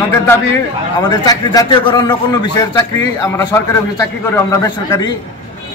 আমাদের দাবি আমাদের চাকরি জাতীয়করণ নকল বিষয়ের চাকরি আমরা সরকারি অফিসে চাকরি করে আমরা বেসরকারি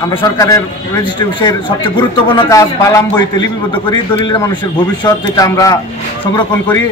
আমরা সরকারের রেজিস্ট্রি অফিসের সবচেয়ে গুরুত্বপূর্ণ কাজ বালাম বইতে লিপিবদ্ধ করি দলিলের মানুষের ভবিষ্যৎ যেটা আমরা সংরক্ষণ করি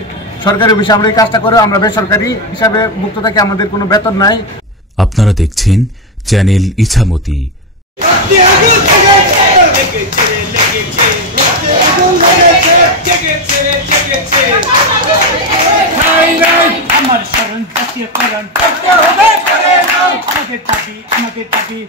সরকারি অফিসে আমরা এই কাজটা করে আমরা বেসরকারি হিসাবে মুক্ত থাকি আমাদের কোনো বেতন নাই। আপনারা দেখছেন চ্যানেল ইছামতি। আমার শরণ জাতীয়করণ করতে হবে করে নাও আমাদের দাবি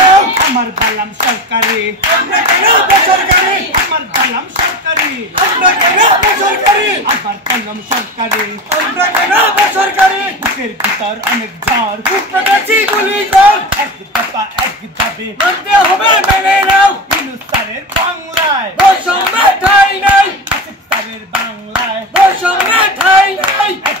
আমার বালাম সরকারি আমরা কেন বেসরকারি আমার বালাম সরকারি আমরা কেন বেসরকারি আমার কলম সরকারি আমরা কেন বেসরকারি বুকের ভিতর অনেক ঝড় বুক পেটেছি গুলি কর এক দফা এক দাবি মানতে হবে মেনে নাও হিন্দুস্তানের বাংলায় বৈষম্য ঠাঁই নাই পাকিস্তানের বাংলায় বৈষম্য ঠাঁই নাই এক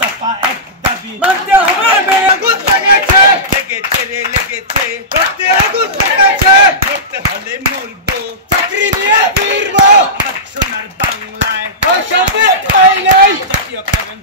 দফা এক দাবি মানতে হবে মেনে আগুন লেগেছে লেগেছে রক্তে আগুন লেগেছে করতে হলে মরবো চাকরি নিয়ে ফিরবো আমার সোনার বাংলায় বৈষম্য ঠাঁই নাই জাতীয়করণ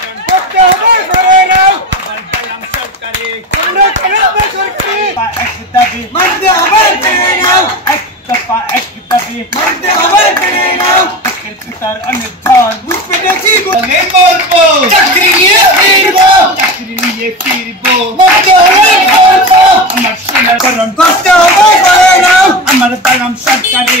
করতে হবে করে নাও আমার বালাম সরকারি আমরা কেন বেসরকারি এক দাবি মানতে হবে মেনে নাও এক দফা এক দাবি মানতে হবে মেনে নাও বুকের ভিতর অনেক ঝড় বুক পেটেছি বলে মরবো চাকরি নিয়ে ফিরবো মানতে হবে মরবো আমার সোনার করণ করতে হবে করে নাও আমার বালাম সরকারি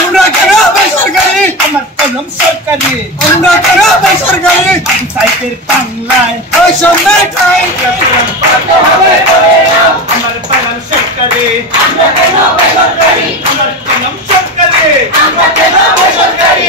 আমরা কেন বেসরকারি আমার কলম সরকারি আমরা কেন বেসরকারি সাইটের বাংলায় বৈষম্য ঠাঁই করতে হবে করে নাও আমার বালাম সরকারি আমরা কেন বেসরকারি আমার কলম সরকারি আমরা কেন বেসরকারি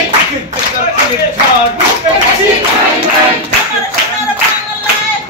অনেক ঝড় বৈষম্য ঠাঁই নাই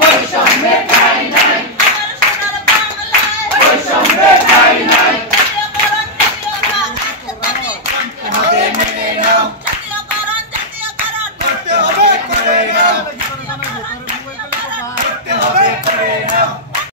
বৈষম্য ঠাঁই নাই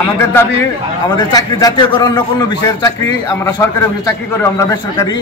আমাদের দাবি আমাদের চাকরি জাতীয়করণ নকল বিষয়ের চাকরি আমরা সরকারি অফিসে চাকরি করে আমরা বেসরকারি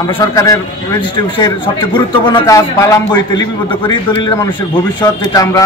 আমরা সরকারের রেজিস্ট্রি অফিসের সবচেয়ে গুরুত্বপূর্ণ কাজ বালাম বইতে লিপিবদ্ধ করি দলিলের মানুষের ভবিষ্যৎ যেটা আমরা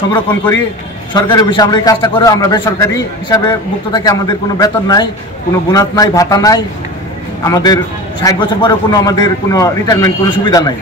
সংরক্ষণ করি সরকারি অফিসে আমরা এই কাজটা করে আমরা বেসরকারি হিসাবে মুক্ত থাকি আমাদের কোনো বেতন নাই কোনো বোনাস নাই ভাতা নাই আমাদের 60 বছর পরেও আমাদের কোনো রিটায়ারমেন্ট কোনো সুবিধা নাই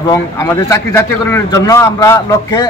এবং আমাদের চাকরি জাতীয়করণের জন্য আমরা লক্ষ্যে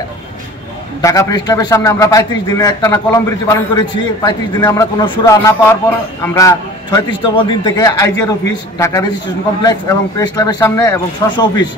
ঢাকা প্রেস ক্লাবের সামনে আমরা 35 দিনে একটানা কলম বিরতি পালন করেছি। 35 দিনে আমরা কোনো সুরা না পাওয়ার পর আমরা 36তম দিন থেকে IGR office Dhaka registration complex এবং প্রেস ক্লাবের সামনে এবং স্ব অফিস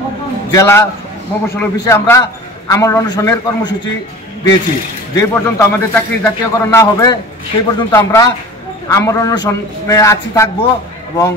জেলা মফস্বল অফিসে আমরা আমরণ অনশনের কর্মসূচি দিয়েছি। যে পর্যন্ত আমাদের চাকরি জাতীয়করণ না হবে সেই পর্যন্ত আমরা আমরণ অনশনে থাকবো এবং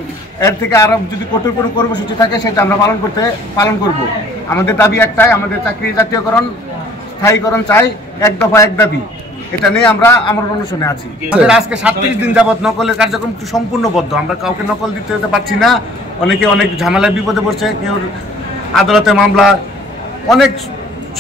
এর থেকে আরও যদি কঠোর কোনো কর্মসূচি থাকে সেটা আমরা পালন করব। আমাদের দাবি একটাই, আমাদের চাকরি জাতীয়করণ স্থায়ীকরণ চাই, এক দফা এক দাবি, এটা নিয়ে আমরা আমরণ অনশনে আছি। আমাদের আজকে 37 দিন যাবৎ নকলের কার্যক্রম সম্পূর্ণ বদ্ধ, আমরা কাউকে নকল দিতে পারছি না। অনেকে অনেক ঝামেলায় বিপদে পড়ছে, কেউ আদালতে মামলা, অনেক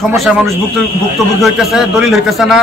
সমস্যায় মানুষ ভুক্তভোগী হইতেছে, দলিল হইতেছে না।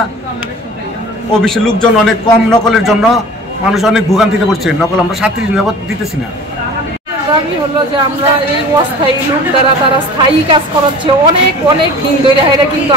অফিসের লোকজন অনেক কম, নকলের জন্য মানুষ অনেক ভোগান্তিতে পড়ছে। নকল আমরা 37 দিন যাবৎ দিতেছি না। দাবি হলো যে আমরা এই অস্থায়ী লোক দ্বারা তারা স্থায়ী কাজ করাচ্ছে অনেক দিন ধরে, এটা কিন্তু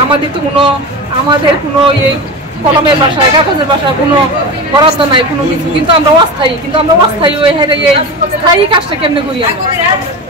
আমাদের কোনো এই কলমের বাসায় কাগজের বাসায় কোনো বরাদ্দ নাই কোনো কিছু, কিন্তু আমরা অস্থায়ী এই স্থায়ী কাজটা কেমনে করি?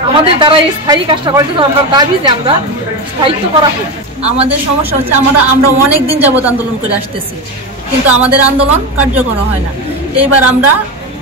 আমাদের দ্বারা এই স্থায়ী কাজটা করে কিন্তু আমরা দাবি যে আমরা স্থায়িত্ব করা হোক। আমাদের সমস্যা হচ্ছে আমরা অনেক দিন যাবত আন্দোলন করে আসতেছি, কিন্তু আমাদের আন্দোলন কার্যকর হয় না। এইবার আমরা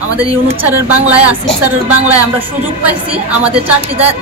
আমাদের ইউনুস স্যারের বাংলায়, আসিফ স্যারের বাংলায় আমরা সুযোগ পাইছি। আমাদের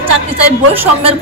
চাকরি চাই, বৈষম্যের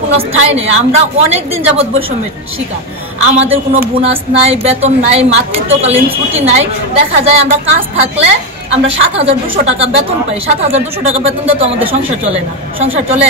কোনো স্থায়ী নেই। আমরা অনেক দিন যাবৎ বৈষম্যের শিকার। আমাদের কোনো বোনাস নাই, বেতন নাই, মাতৃত্বকালীন ছুটি নাই। দেখা যায় আমরা কাজ থাকলে আমরা 7,200 টাকা বেতন পাই। 7,200 টাকা বেতন দিয়ে তো আমাদের সংসার চলে না। সংসার চলে,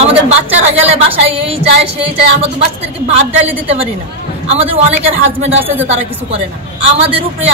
আমাদের বাচ্চারা গেলে বাসায় এই চায় সেই চায়, আমরা তো বাচ্চাদেরকে ভাত ডালি দিতে পারি না। আমাদের অনেকের হাজবেন্ড আছে যে তারা কিছু করে না, আমাদের উপরে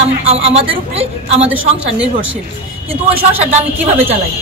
আমাদের সংসার নির্ভরশীল। কিন্তু ওই সংসারটা আমি কিভাবে চালাই?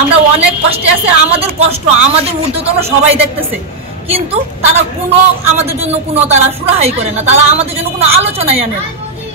আমরা অনেক কষ্টে আছে, আমাদের কষ্ট আমাদের ঊর্ধ্বতন সবাই দেখতেছে, কিন্তু তারা আমাদের জন্য তারা সুরাহাই করে না, তারা আমাদের জন্য কোনো আলোচনাই আনে না।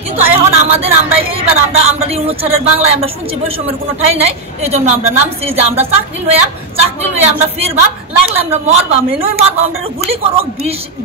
কিন্তু এখন আমরা এইবার আমরা ইউনুস স্যারের বাংলায় আমরা শুনছি বৈষম্যের কোনো ঠাই নাই, এই জন্য আমরা নামছি যে আমরা চাকরি লইয়া আমরা ফিরবাম, লাগলে আমরা মরবাম, এনেই মরবাম, আমরা গুলি করো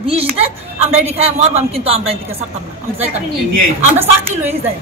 বিষ দেখ আমরা এটি খাই মরবাম, কিন্তু আমরা এদিকে ছাড়তাম না, আমরা যাইতাম, আমরা চাকরি লইয়ে যাই।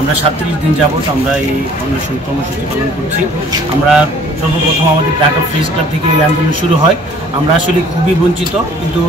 আমরা 47 দিন যাবত আমরা এই অনশন কর্মসূচি পালন করছি। আমরা সর্বপ্রথম আমাদের ঢাকা প্রেস ক্লাব থেকে এই আন্দোলন শুরু হয়। আমরা আসলে খুবই বঞ্চিত, কিন্তু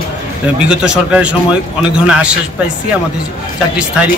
বিগত সরকারের সময় অনেক ধরনের আশ্বাস পাইছি আমাদের চাকরি স্থায়ী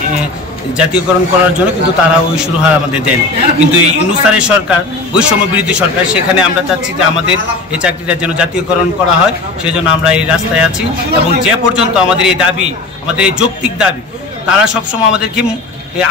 জাতীয়করণ করার জন্য, কিন্তু তারা ওই শুরু হয় আমাদের দেন। কিন্তু এই ইউনুস স্যারের সরকার বৈষম্য বিরোধী সরকার, সেখানে আমরা চাচ্ছি যে আমাদের এই চাকরিটা যেন জাতীয়করণ করা হয়, সেজন্য আমরা এই রাস্তায় আছি। এবং যে পর্যন্ত আমাদের এই দাবি, আমাদের এই যৌক্তিক দাবি, তারা সবসময় আমাদেরকে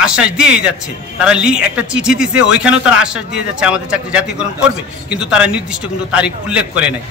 আশ্বাস দিয়েই যাচ্ছে। তারা একটা চিঠি দিছে, ওইখানেও তারা আশ্বাস দিয়ে যাচ্ছে আমাদের চাকরি জাতীয়করণ করবে, কিন্তু তারা নির্দিষ্ট কিন্তু তারিখ উল্লেখ করে নেয়।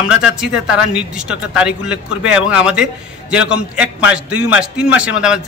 আমরা চাচ্ছি যে তারা নির্দিষ্ট একটা তারিখ উল্লেখ করবে এবং আমাদের যেরকম 1 মাস 2 মাস 3 মাসের মধ্যে আমাদের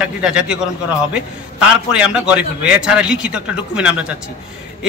চাকরিটা জাতীয়করণ করা হবে, তারপরে আমরা ঘরে ফিরবো। এছাড়া লিখিত একটা ডকুমেন্ট আমরা চাচ্ছি।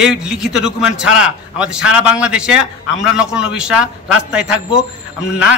এই লিখিত ডকুমেন্ট ছাড়া আমাদের সারা বাংলাদেশে আমরা নকল নবিশরা রাস্তায় থাকবো, আমরা না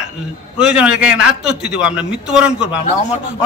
প্রয়োজন হলে আত্মহত্যা দেবো, আমরা মৃত্যুবরণ করবো, আমরা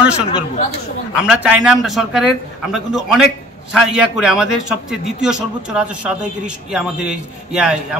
অনশন করবো। আমরা চাই না আমরা সরকারের, আমরা কিন্তু অনেক করে আমাদের সবচেয়ে দ্বিতীয় সর্বোচ্চ রাজস্ব আদায়কারী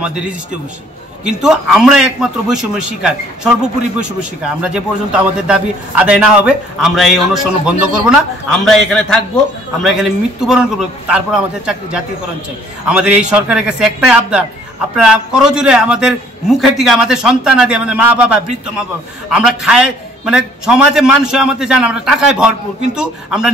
আমাদের রেজিস্ট্রি অফিসে, কিন্তু আমরা একমাত্র বৈষম্যের শিকার, সর্বোপরি বৈষম্যের শিকার। আমরা যে পর্যন্ত আমাদের দাবি আদায় না হবে আমরা এই অনশন বন্ধ করব না, আমরা এখানে থাকবো, আমরা এখানে মৃত্যুবরণ করবো, তারপর আমাদের চাকরি জাতীয়করণ চাই। আমাদের এই সরকারের কাছে একটাই আবদার, আপনারা করজোরে আমাদের মুখের দিকে আমাদের সন্তান আদি, আমাদের মা বাবা, বৃদ্ধ মা বাবা, আমরা খায় মানে সমাজে মানুষ আমাদের জান আমরা টাকায় ভরপুর, কিন্তু আমরা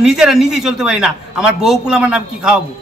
নিজেই চলতে পারি না। আমার বউকুল আমার নাম কি খাওয়াবো,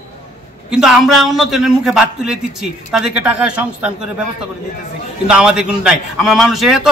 কিন্তু আমরা অন্যজনের মুখে ভাত তুলে দিচ্ছি, তাদেরকে টাকার সংস্থান করে ব্যবস্থা করে দিতেছি, কিন্তু আমাদের কোনো নাই। আমরা মানুষের এত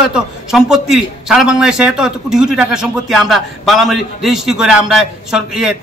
সম্পত্তি, সারা বাংলাদেশে এত কোটি কোটি টাকার সম্পত্তি আমরা বালামের রেজিস্ট্রি করে আমরা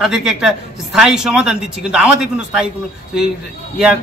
তাদেরকে একটা স্থায়ী সমাধান দিচ্ছি, কিন্তু আমাদের কোনো স্থায়ী কোনো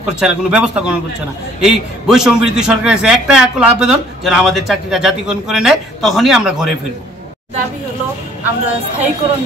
করছে না, কোনো ব্যবস্থা গ্রহণ করছে না। এই বৈষম্য বিরোধী সরকারের কাছে একটা আবেদন যেন আমাদের চাকরিটা জাতীয়করণ করে নেয়, তখনই আমরা ঘরে ফিরবো। দাবি হলো আমরা স্থায়ীকরণ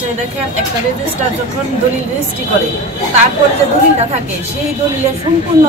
চাই, দেখেন একটা রেজিস্ট্রার যখন দলিল রেজিস্ট্রি করে, তারপরে যে দলিলটা থাকে সেই দলিলের সম্পূর্ণ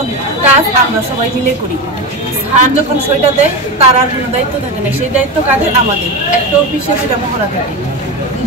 কাজ আমরা সবাই মিলে করি। আর যখন সইটা দেয় তার আর কোনো দায়িত্ব থাকে না, সেই দায়িত্ব কাজে আমাদের। একটা অফিসে 2টা মহড়া থাকে,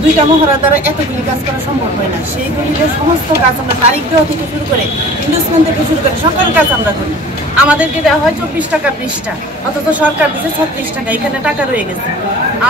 2টা মহড়া দ্বারা এতগুলি কাজ করা সম্ভব হয় না। সেই দলিলের সমস্ত কাজ আমরা তারিখ দেওয়া থেকে শুরু করে ইনভেস্টমেন্ট থেকে শুরু করে সকল কাজ আমরা করি। আমাদেরকে দেওয়া হয় 24 টাকা পৃষ্ঠা, অথচ সরকার দিচ্ছে 36 টাকা, এখানে টাকা রয়ে গেছে।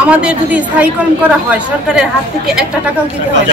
আমাদের যদি স্থায়ীকরণ করা হয় সরকারের হাত থেকে একটা টাকাও দিতে হয়,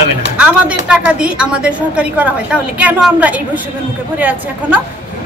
আমাদের টাকা দিয়ে আমাদের সরকারি করা হয়, তাহলে কেন আমরা এই বৈষম্যের মুখে পড়ে আছি? এখনো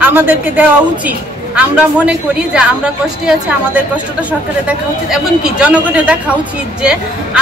আমাদেরকে দেওয়া উচিত। আমরা মনে করি যে আমরা কষ্টে আছি, আমাদের কষ্টটা সরকারের দেখা উচিত, এমনকি জনগণের দেখা উচিত যে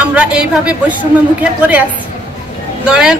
আমরা এইভাবে বৈষম্যের মুখে পড়ে আছি। ধরেন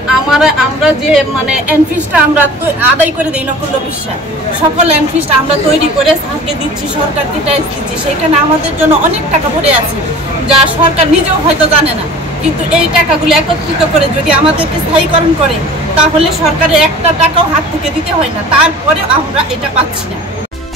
আমরা যে মানে এনফিসটা আমরা আদায় করে দিই নকল বিশ্বাস, সকল এনফিসটা আমরা তৈরি করে স্যারকে দিচ্ছি, সরকারকে ট্যাক্স দিচ্ছি, সেখানে আমাদের জন্য অনেক টাকা পড়ে আছে যা সরকার নিজেও হয়তো জানে না। কিন্তু এই টাকাগুলো একত্রিত করে যদি আমাদেরকে স্থায়ীকরণ করে, তাহলে সরকারের একটা টাকাও হাত থেকে দিতে হয় না, তারপরে আমরা এটা পাচ্ছি না।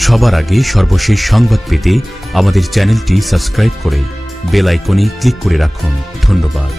সবার আগে সর্বশেষ সংবাদ পেতে আমাদের চ্যানেলটি সাবস্ক্রাইব করে বেল আইকনে ক্লিক করে রাখুন। ধন্যবাদ।